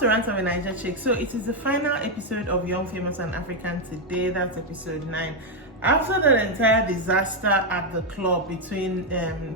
Welcome to Rants with Naija, Chic. So it is the final episode of Young, Famous and African today. That's episode 9. After the entire disaster at the club between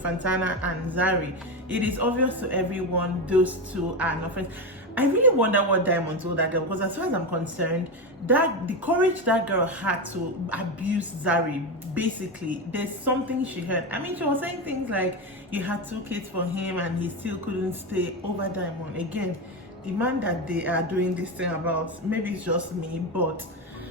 Fantana and Zari, it is obvious to everyone those two are not friends. I really wonder what Diamond told that girl, because as far as I'm concerned, that the courage that girl had to abuse Zari, basically, there's something she heard. I mean, she was saying things like, you had 2 kids for him and he still couldn't stay over Diamond. Again, the man that they are doing this thing about, maybe it's just me, but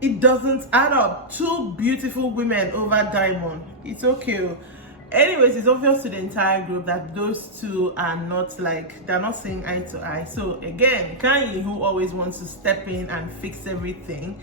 it doesn't add up. 2 beautiful women over Diamond. It's okay. Anyways, it's obvious to the entire group that those two are not they're not seeing eye to eye. So again, Kanye, who always wants to step in and fix everything,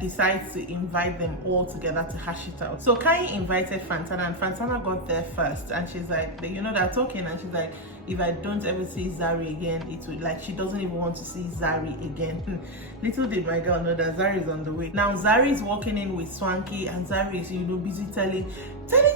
decides to invite them all together to hash it out. So Kanye invited Fantana, and Fantana got there first, and she's like, they're talking, and she's like, if I don't ever see Zari again, it would she doesn't even want to see Zari again. Little did my girl know that Zari is on the way. Now Zari is walking in with Swanky, and Zari is busy telling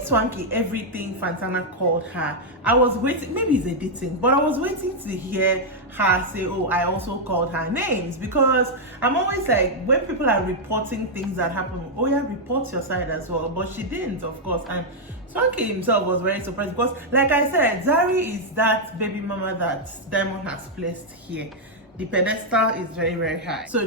Swanky everything Fantana called her. I was waiting, maybe it's editing, but I was waiting to hear her say, oh, I also called her names, because I'm always like, when people are reporting things that happen, oh yeah, report your side as well. But she didn't, of course, and Swanky himself was very surprised, because like I said, Zari is that baby mama that Diamond has placed here. The pedestal is very, very high, so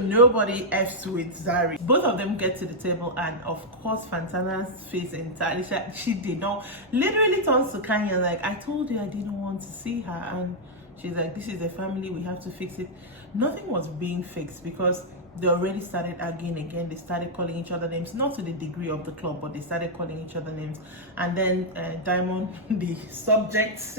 nobody F's with Zari. Both of them get to the table, and of course Fantana's face entirely, she did not, literally turns to Kanye like, I told you I didn't want to see her, and she's like, this is a family, we have to fix it. Nothing was being fixed, because they already started arguing again. They started calling each other names, not to the degree of the club, but they started calling each other names. And then Diamond, the subject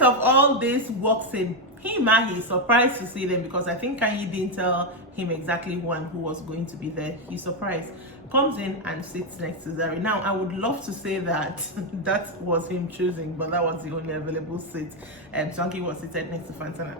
of all this, walks in. He's surprised to see them, because I think Kanye didn't tell him exactly who was going to be there. He's surprised, comes in and sits next to Zari. Now I would love to say that that was him choosing, but that was the only available seat, and Swanky was seated next to Fantana.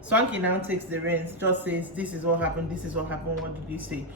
Swanky now takes the reins, just says, this is what happened, what did you say?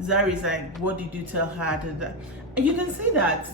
Zari's like, what did you tell her? And you can see that,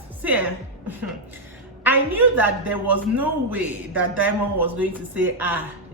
I knew that there was no way that Diamond was going to say,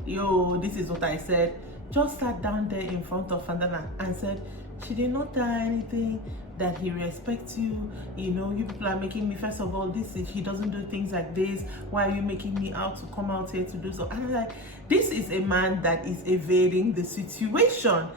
yo, this is what I said. Just sat down there in front of Fantana and said, she did not tell her anything, that he respects you, you people are making me, first of all, he doesn't do things like this, why are you making me out to come out here to do so? And I'm like, this is a man that is evading the situation.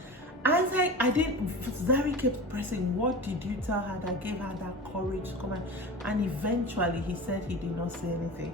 I was like, Zari kept pressing, what did you tell her that gave her that courage to come out? And eventually he said he did not say anything.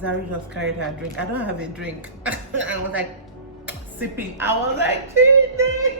Zari just carried her drink. I don't have a drink. I was like, sipping. I was like,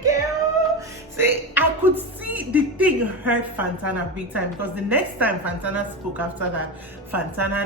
girl. See, I could see the thing hurt Fantana big time, because the next time Fantana spoke after that, Fantana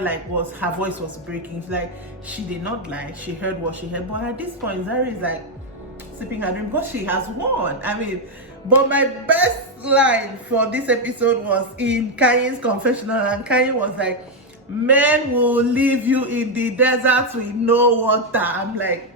her voice was breaking. She did not lie. She heard what she heard. But at this point, Zari is like sipping her drink, because she has won. I mean, but my best line for this episode was in Kanye's confessional, and Kanye was like, men will leave you in the desert with no water. I'm like,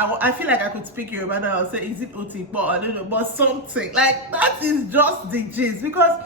I feel like I could speak Yoruba now. I'll say, is it Otipo? I don't know, but something that is just the gist, because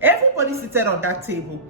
everybody seated on that table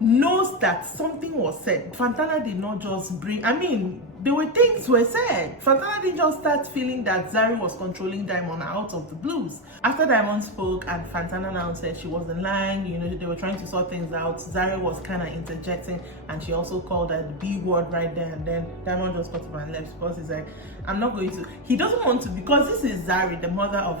knows that something was said. Fantana did not just there were things were said. Fantana didn't just start feeling that Zari was controlling Diamond out of the blues. After Diamond spoke and Fantana now said she wasn't lying, they were trying to sort things out, Zari was kind of interjecting, and she also called her the B word right there, and then Diamond just got up and left, because he's like, I'm not going to. He doesn't want to, because this is Zari, the mother of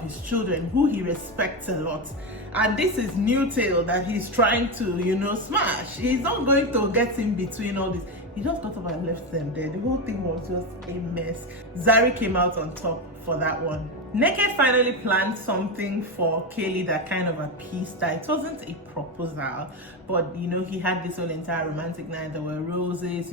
his children, who he respects a lot. And this is new tail that he's trying to, smash. He's not going to get in between all this. He just got up and left them there. The whole thing was just a mess. Zari came out on top for that one. Naked finally planned something for Kaylee that kind of appeased her. It wasn't a proposal, but he had this whole entire romantic night. There were roses,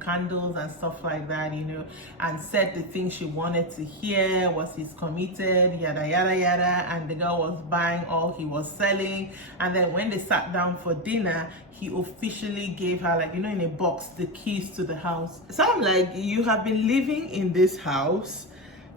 candles and stuff like that, and said the thing she wanted to hear was he's committed, yada yada yada, and the girl was buying all he was selling. And then when they sat down for dinner, he officially gave her, in a box, the keys to the house. So I'm like, you have been living in this house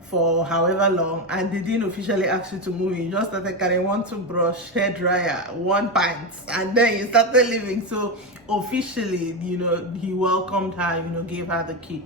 for however long, and they didn't officially ask you to move. You just started carrying 1 toothbrush, hair dryer, 1 pint, and then you started living. So officially, he welcomed her, gave her the key.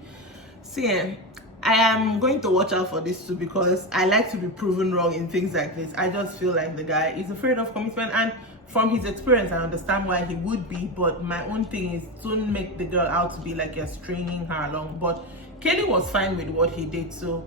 See, I am going to watch out for this too, because I like to be proven wrong in things like this. I just feel like the guy is afraid of commitment, and from his experience, I understand why he would be, but my own thing is, don't make the girl out to be like you're stringing her along. But Kelly was fine with what he did, so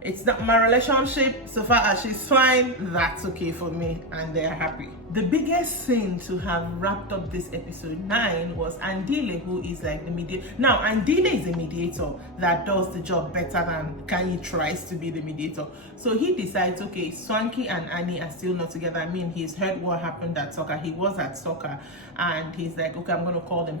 it's not my relationship. So far as she's fine, that's okay for me, and they're happy. The biggest thing to have wrapped up this episode 9 was Andile, who is like the mediator. Now, Andile is a mediator that does the job better than Kanye tries to be the mediator. So he decides, okay, Swanky and Annie are still not together. I mean, he's heard what happened at soccer. He was at soccer, and he's like, okay, I'm going to call them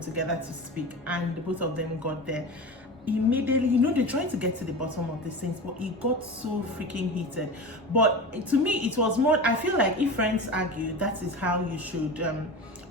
together to speak. And both of them got there. Immediately, you know, they're trying to get to the bottom of these things, but it got so freaking heated. But to me, it was more, I feel like if friends argue, that is how you should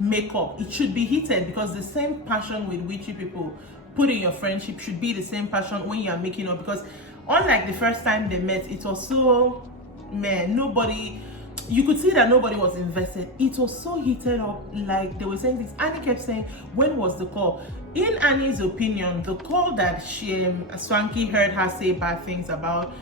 make up. It should be heated, because the same passion with which you people put in your friendship should be the same passion when you are making up. Because unlike the first time they met, it was so, man, nobody, you could see that nobody was invested. It was so heated up, like they were saying this. Annie kept saying, when was the call? In Annie's opinion, the call that Swanky heard her say bad things about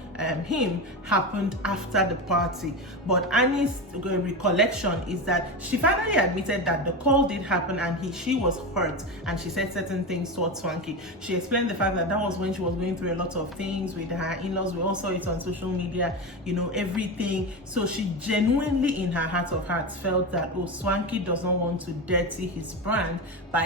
him happened after the party. But Annie's recollection is that she finally admitted that the call did happen, and she was hurt, and she said certain things towards Swanky. She explained the fact that that was when she was going through a lot of things with her in-laws. We all saw it on social media, you know, everything. So she genuinely, in her heart of hearts, felt that, oh, Swanky doesn't want to dirty his brand by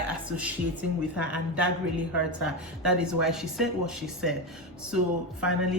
associating with her, and that really hurt her. That is why she said what she said. So finally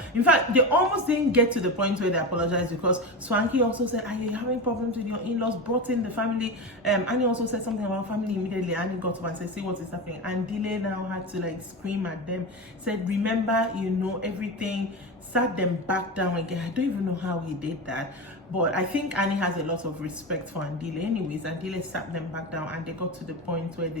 in fact, they almost didn't get to the point where they apologized, because Swanky also said, are you having problems with your in-laws? Brought in the family. Annie also said something about family. Immediately Annie got up and said, see what is happening. And Dile now had to like scream at them, said, remember, you know everything, sat them back down again. I don't even know how he did that, but I think Annie has a lot of respect for Andile anyways. Andile sat them back down, and they got to the point where they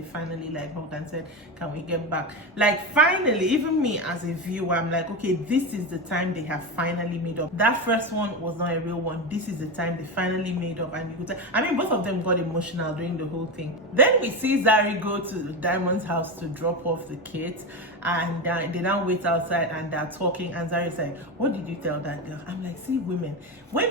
finally like hugged and said, can we get back? Like finally, even me as a viewer, I'm like, okay, this is the time they have finally made up. That first one was not a real one. This is the time they finally made up, and you could tell, I mean, both of them got emotional during the whole thing. Then we see Zari go to Diamond's house to drop off the kids, and they now wait outside and they're talking, and Zari's like, what did you tell that girl? I'm like, see, women, when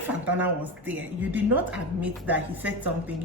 Fantana was there, you did not admit that he said something.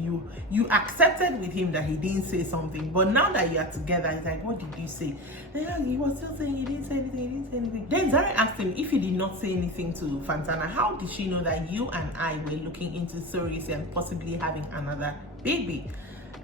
You accepted with him that he didn't say something, but now that you are together, it's like, what did you say? He was still saying he didn't say anything. Then Zari asked him if he did not say anything to Fantana, how did she know that you and I were looking into surrogacy and possibly having another baby?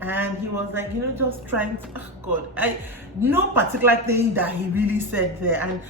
And he was like, you know, just trying to, oh God, no particular thing that he really said there. And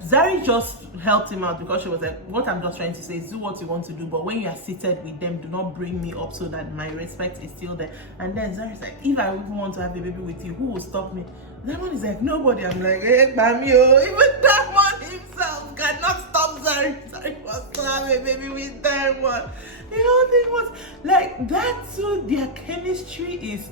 Zari just helped him out, because she was like, what I'm just trying to say is do what you want to do, but when you are seated with them, do not bring me up, so that my respect is still there. And then Zari's like, if I even want to have a baby with you, who will stop me? That one is like, nobody. I'm like, hey, Bamio, even that one himself cannot stop Zari. Zari wants to have a baby with that one. The whole thing was like that too. Their chemistry is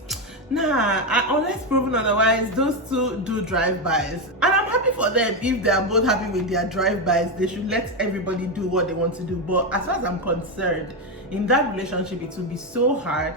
unless proven otherwise. Those two do drive-bys, and I'm happy for them. If they are both happy with their drive-bys, they should let everybody do what they want to do. But as far as I'm concerned, in that relationship, it will be so hard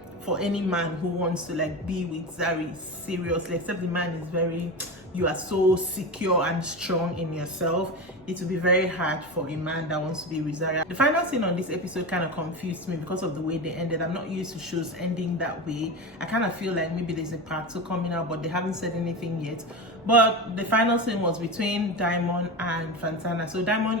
for any man who wants to like be with Zari seriously, except the man is very, you are so secure and strong in yourself. It will be very hard for a man that wants to be with Zari. The final scene on this episode kind of confused me because of the way they ended. I'm not used to shows ending that way. I kind of feel like maybe there's a part 2 coming out, but they haven't said anything yet. But the final scene was between Diamond and Fantana. So Diamond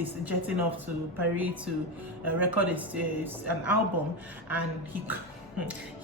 is jetting off to Paris to record an album, and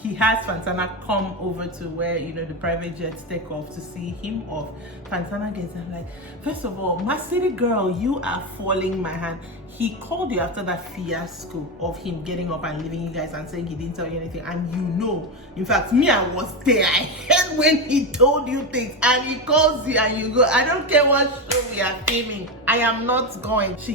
he has Fantana come over to where, you know, the private jets take off to see him off. Fantana gets, I'm like, first of all, my city girl, you are falling my hand. He called you after that fiasco of him getting up and leaving you guys and saying he didn't tell you anything, and you know, in fact, me, I was there. I heard when he told you things, and he calls you and you go, I don't care what show we are filming, I am not going. She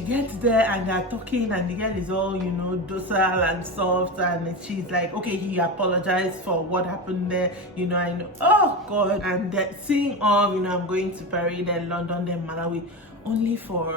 gets there and they're talking, and the girl is all, you know, docile and soft, and she's like, okay, he apologized for what happened there, you know, I know, oh God. And that seeing all, you know, I'm going to Paris, then London, then Malawi, only for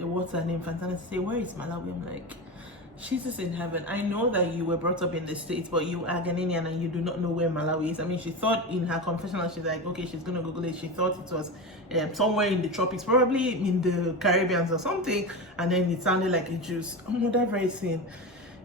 what's her name, Fantana, to say, where is Malawi? I'm like, Jesus in heaven, I know that you were brought up in the States, but you are Ghanaian and you do not know where Malawi is. I mean, she thought in her confessional, she's like, okay, she's gonna Google it. She thought it was somewhere in the tropics, probably in the Caribbean or something, and then it sounded like a juice. Oh, that very thing.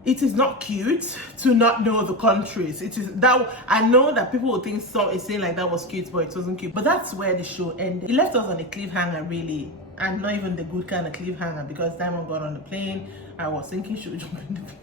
It is not cute to not know the countries. It is that I know that people would think so is saying like that was cute, but it wasn't cute. But that's where the show ended. It left us on a cliffhanger, really, and not even the good kind of cliffhanger, because Diamond got on the plane. I was thinking she would jump in the plane.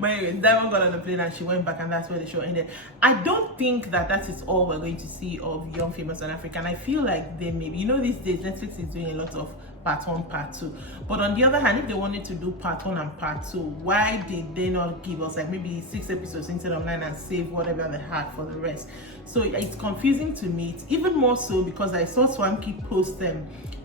But anyway, Diamond got on the plane and she went back, and that's where the show ended. I don't think that that is all we're going to see of Young, Famous and African. I feel like they maybe, you know, these days Netflix is doing a lot of part 1, part 2. But on the other hand, if they wanted to do part 1 and part 2, why did they not give us like maybe 6 episodes instead of 9 and save whatever they had for the rest? So it's confusing to me. It's even more so because I saw Swanky post them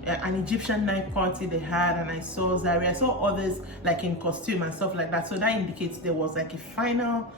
an Egyptian night party they had, and I saw Zari, I saw others like in costume and stuff like that. So that indicates there was like a final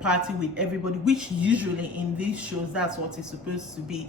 party with everybody, which usually in these shows that's what it's supposed to be.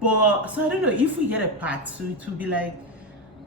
But so I don't know, if we get a part 2, it will be like,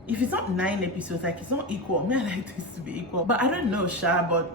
if it's not 9 episodes, like it's not equal. I mean, I like this to be equal, but I don't know, Sha. But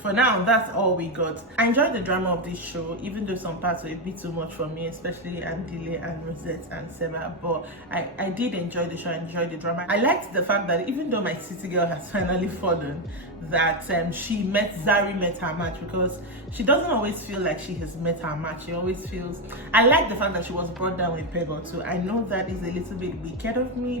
for now, that's all we got. I enjoyed the drama of this show, even though some parts were a bit too much for me, especially Andile and Rosette and Seba. But I did enjoy the show. I enjoyed the drama. I liked the fact that even though my city girl has finally fallen, that Zari met her match, because she doesn't always feel like she has met her match. She always feels, I like the fact that she was brought down with peg or two. I know that is a little bit wicked of me,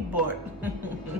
but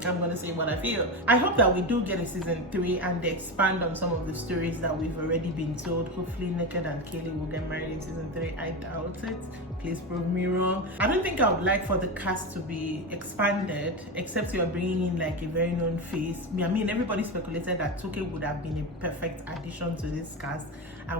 I'm gonna say what I feel. I hope that we do get a season 3 and they expand on some of the stories that we've already been told. Hopefully Naked and Kaylee will get married in season 3. I doubt it. Please prove me wrong. I don't think I would like for the cast to be expanded, except you're bringing in like a very known face. I mean, everybody speculated that Toke would have been a perfect addition to this cast. I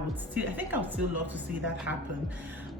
think I would still love to see that happen.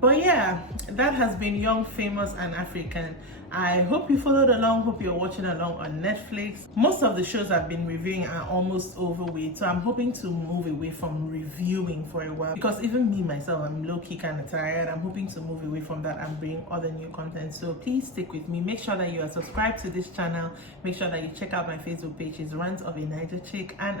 But yeah, that has been Young, Famous and African. I hope you followed along. Hope you're watching along on Netflix. Most of the shows I've been reviewing are almost over with, so I'm hoping to move away from reviewing for a while, because even me myself, I'm low-key kind of tired. I'm hoping to move away from that and bring other new content. So please stick with me. Make sure that you are subscribed to this channel. Make sure that you check out my Facebook page. It's Rants of a Naija Chic, and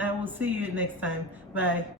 I will see you next time. Bye.